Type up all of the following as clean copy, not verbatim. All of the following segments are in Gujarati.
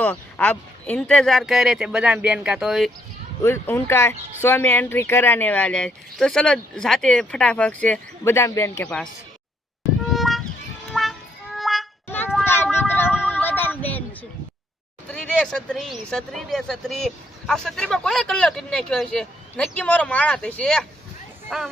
तो अब इंतजार कर रहे थे बदाम बहन का, तो उनका शो में एंट्री कराने वाले हैं। तो चलो जाते फटाफट से बदाम बहन के पास। छतरी आ छतरी में कोई कलर किन नाख्यो छे, नक्की मारो माणा थशे।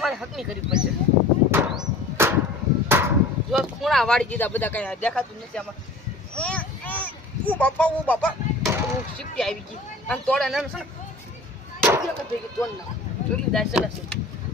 मारे हकनी करवी पड़शे। जो खूणा वाड़ी दीधा बधा कई देखातुं नथी आमां। ओ बापा शिफ्टी आई गई आम तोड़े न छे तोड़ ना चोली दाय चले छे।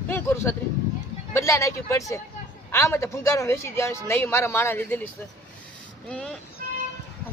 हूँ करूँ छतरी बदला नाखी पड़शे। आम तो भंगार में वेची देवानी छे, नहीं मारा माणा लीधेली छे।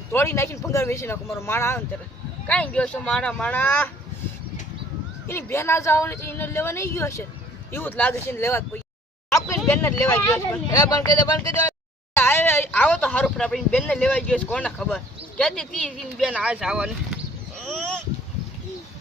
तोड़ी नाखी भंगार वेची नाखो, मारो माणा आवे त्यारे कई गयो छे। माणा एनी बेन आ जाओ ने एने लेवा नहीं गयो छे एवुं ज लागे छे। लेवा ज आपणी बेन ने लेवा गयो छे। ए बंद कर दे आओ तो हारो पर अपनी बेन ने लेवा गयो छे। कोने खबर कहती थी इन बेन आज आवવાની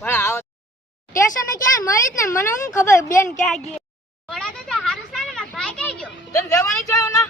પણ આવો સ્ટેશન ને ક્યાં મળી ને મને હું ખબર બેન ક્યાં ગઈ ઓડા તો હારું સાને માં ભાઈ ક્યાં ગયો તને લેવાની ચાયો ના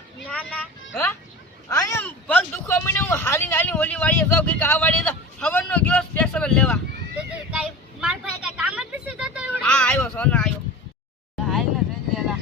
ના હા આયમ પગ દુખો મને હું હાલી ઓલી વાડીએ જાવ કે આ વાડીએ તો ખબરનો ગયો સ્ટેશન લેવા તો કાઈ માર ભાઈ કાઈ કામ જ નથી કરતો એવડો આ આવ્યો સોના આવ્યો હાલ ને રેલા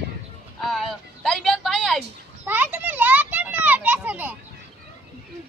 આ તારી બેન તો અહીંયા આવી ભાઈ તમે લેવા કેમ ન સ્ટેશને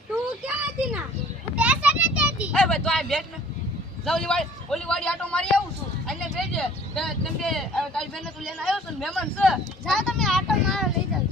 તું ક્યાં હતી ના સ્ટેશને હતી એ ભાઈ તો આ બેઠ ને ઓલી વાડી આટો મારી આવું છું અને બેજે તમે તારી બેન ને તું લઈને આવ્યો છો ને મહેમાન છે જાઓ તમે આટો મારો લઈ જાવ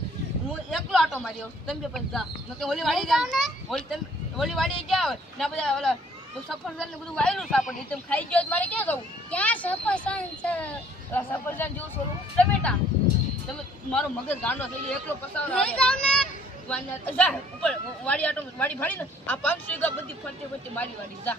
હું એકલો આટો મારી આવું તમે પછી જા નકે ઓલી વાડી જાવ ને ઓલી વાડી ગયા ને બધા ઓલા સફરજન ને બધું વાયલું છે આપણે તમે ખાઈ ગયો મારે ક્યાં જવું ક્યાં સફરજન છે સફરજન જેવું સોલું ટમેટા તમે મારો મગજ ગાંડો થઈ ગયો એકલો પસાવ લઈ જાવ ને જા ઉપર વાડી આટો વાડી ભાડી ને આ 500 વીઘા બધી ફરતે મારી વાડી જા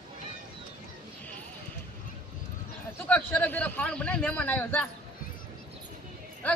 તું કાક શરગરા ખાણ બનાય મહેમાન આવ્યો જા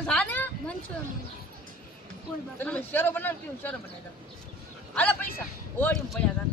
જા ને મનસો કોઈ બાપા તમે શેરો બનાવ પીઉં શેરો બનાવી દો આલા પૈસા ઓડીમ પડ્યા તા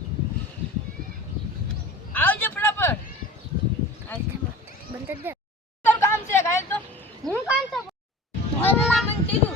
આવજે ફટાફટ બંધ દે તાર કામ છે ગાયલ તો હું કામ છે મારા મન કીધું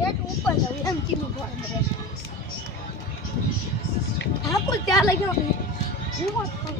ગેટ ઉપર જાવ એમ ચીનું ફોન કરે હા કોઈ ત્યાં લઈ ગયો હું વાત કરું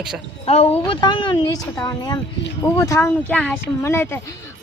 એકસર હવે ઊભું થવાનું નીચે થવાનું એમ ઊભું થવાનું ક્યાં હાશે મને તો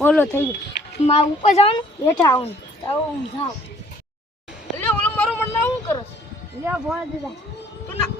ઓલો થઈ ગયો માં ઉપર જવાનું હેઠા આવવાનું તો હું જાઉં લે ઓલો મારો મન ના હું કરસ લે ભોળ દીધા તું ના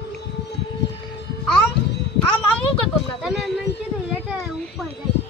આમ હું કરતો ના તમે મને કીધું હેઠા ઉપર જાય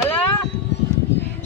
અલા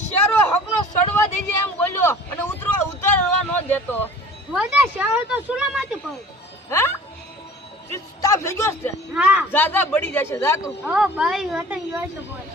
શેરો હકનો સડવા દેજે એમ બોલ્યો અને ઉતરવા ન દેતો વધા શાવ તો સુલામાંથી પડે હા સિસ્ટા ભેગો છે હા જાજા બડી જશે જા તું ઓ ભાઈ વતન ગયો છે બોલ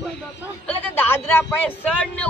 બોલ બાપા એટલે તે દાદરા પાસે સડ ને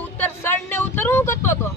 ઉતર હું કરતો તો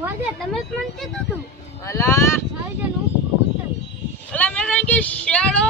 વધા તમે જ મને કીધું તું અલા સાઈડન ઉતર અલા મેં કહ્યું કે શેડો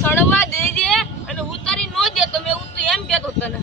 સડવા દેજે અને ઉતારી નો દે તો મેં ઉત એમ કહેતો તને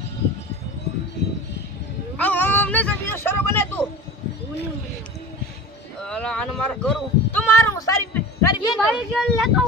અમને સમજો શરો બને તું અલા આને મારે કરું તો મારું તારી બેન મારી ગયો લેતો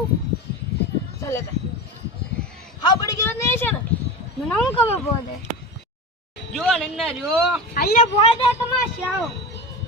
ચાલે તા હા બડી ગયો નહીં છે ને મને હું ખબર પડે જો ને ના જો અલ્યા બોલ દે તમાર શાવ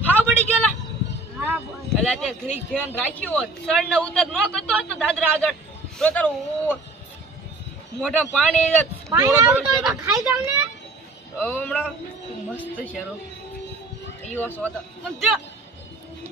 હા બડી ગયો લા હા બોલ અલા તે ઘણી ધ્યાન રાખ્યો હોત સડ ને ઉતર નો કરતો હતો દાદરા આગળ તો તારો મોઢા પાણી તો ખાઈ જાવ ને હમણાં મસ્ત શેરો ઈવો સોતો મત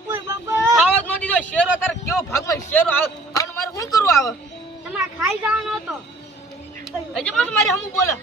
ઓય બાબા ખાવા ન દીધો શેરો તાર કેવો ભાગમાં શેરો આવે આનું મારે શું કરવું આવે તમારે ખાઈ જવાનો હતો હજી પાછું મારી હમું બોલે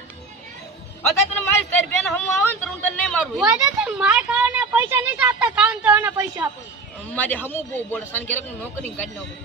અત્યારે તને મારી તારી બેન હમું આવે ને તો હું તને નહીં મારું વધે તો માર ખાવાના પૈસા નહીં આપતા કામ થવાના પૈસા આપો મારી હમું બહુ બોલે સાન ક્યારેક નોકરી કાઢી નાખું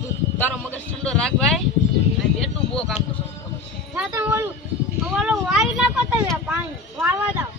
તું તારો મગજ ઠંડો રાખ ભાઈ આ બેટું બહુ કામ કરશો સાથે ઓલો વાઈ નાખો તમે પાણી વાવા દાવ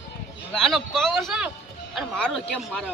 આનો પાવર છે ને અરે મારો કેમ મારે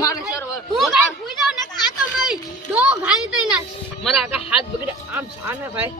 મારે શેરો તું કાઈ ભૂઈ જાવ ને આ તો મારી ડો ઘાણી દઈ નાખ મારા આગળ હાથ બગડે આમ જાને ભાઈ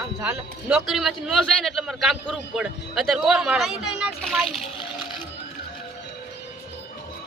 આમ જાને નોકરીમાંથી નો જાય ને એટલે મારે કામ કરવું પડે અત્યારે કોણ મારે ઘાણી દઈ નાખ તમારી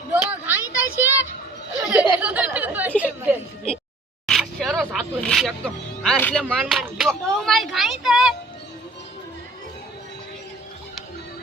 ડો ઘાણી દઈ છે શેરો સાતો નથી આપતો આ એટલે માન જો ડો મારી ઘાણી દે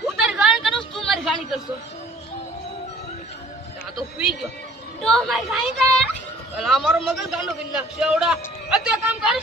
હું તારી ગાણી કરું તું મારી ગાણી કરશો આ તો પી ગયો તો મારી ખાઈ દે અલા મારો મગજ ગાંડો કરી નાખશે ઓડા આ તું એક કામ કર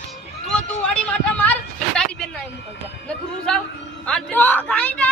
તું વાડી માટા માર અને તારી બેન ના એમ કરજા નકરું જાવ આ તો ખાઈ દે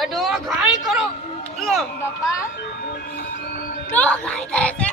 એ ડો ખાઈ કરો લો બાપા તો ખાઈ દે છે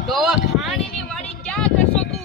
ડો ખાણીની વાડી ક્યાં કરશો તું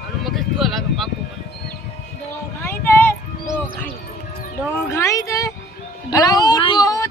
આનો મગજ જો લાગે પાકો મને તો ખાઈ દે તો ખાઈ દે તો ખાઈ દે અલા ઓ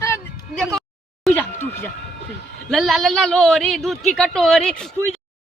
તો દેખો તું જા लल्ला लल्ला लोरी दूध की कटोरी हुई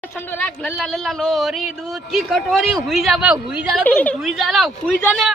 ठंडो राख लल्ला लल्ला लोरी दूध की कटोरी हुई जा बा हुई जा तू हुई जा ला हुई जा ने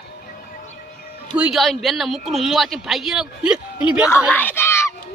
हुई जा इन बेन ने मुकलू હું આથી ભાગી રહ્યો એની બેન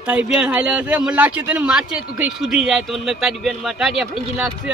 તારી બેન હાલે છે મને લાગશે તને મારશે તું કઈ સુધી જાય તો મને તારી બેન માં ટાડિયા ભાંગી નાખશે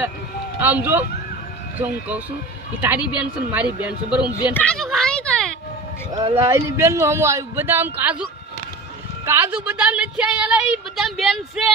આમ જો હું કહું છું કે તારી બેન છે ને મારી બેન છે બરોબર હું બેન કાજુ ખાઈ દે અલા એની બેન નું હમો આવ્યું બદામ કાજુ કાજુ બદામ નથી આયા ઈ બદામ બેન છે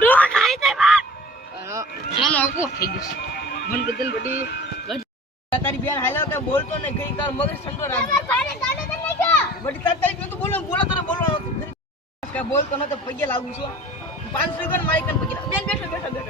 તો ખાઈ દે બાપ ચાલો આકો થઈ ગયું મન બદલ બડી તારી બેન હાલ્યો કે બોલતો ને ગઈ તાર મગજ ઠંડો રાખ ભાઈને ગાડો દે નઈ ગયો બડી તારી તો બોલો તારે બોલવાનો કે બોલતો ન તો પગે લાગુ છું 500 રૂપિયા મારી કન પગે બેન બેઠો તને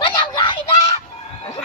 બદામ ખાઈ દે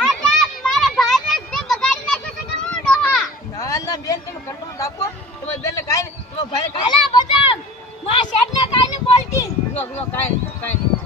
આટલા મારા ભાઈને તે બગાડી નાખ્યો છે કે હું ડોહા ના બેન તમે કંટ્રોલ રાખો તમારી બેન ને કાઈ ને તમારા ભાઈ કાઈ અલા બદામ માં શેઠ ને કાઈ ને બોલતી કાઈ નહીં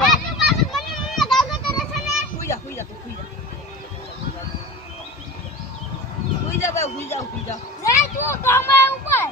આટલું પાછું મને ગાગો તો રસે ને હુઈ જા લે તું ગામે ઉપર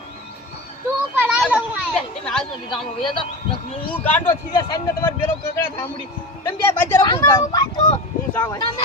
તું ઉપર આવી લઉં આય તમે આજ નથી ગામમાં વયા તો હું ગાંડો થઈ જાય સાઈડ ને તમાર બેરો કકડા થાંભડી તમે બે બાજરા હું જાવ હું જાવ તમે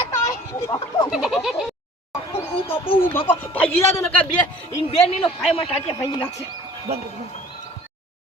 તો હું બાપા ભાગી જા તો નકા બે ઇન બે ની નો ભાઈ માં સાચે ભાગી નાખશે બંધ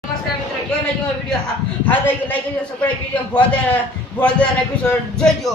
નમસ્કાર મિત્ર કેવો લાગ્યો વિડિયો હા લાઈક કરી સબસ્ક્રાઇબ કરી ભોદર એપિસોડ જોજો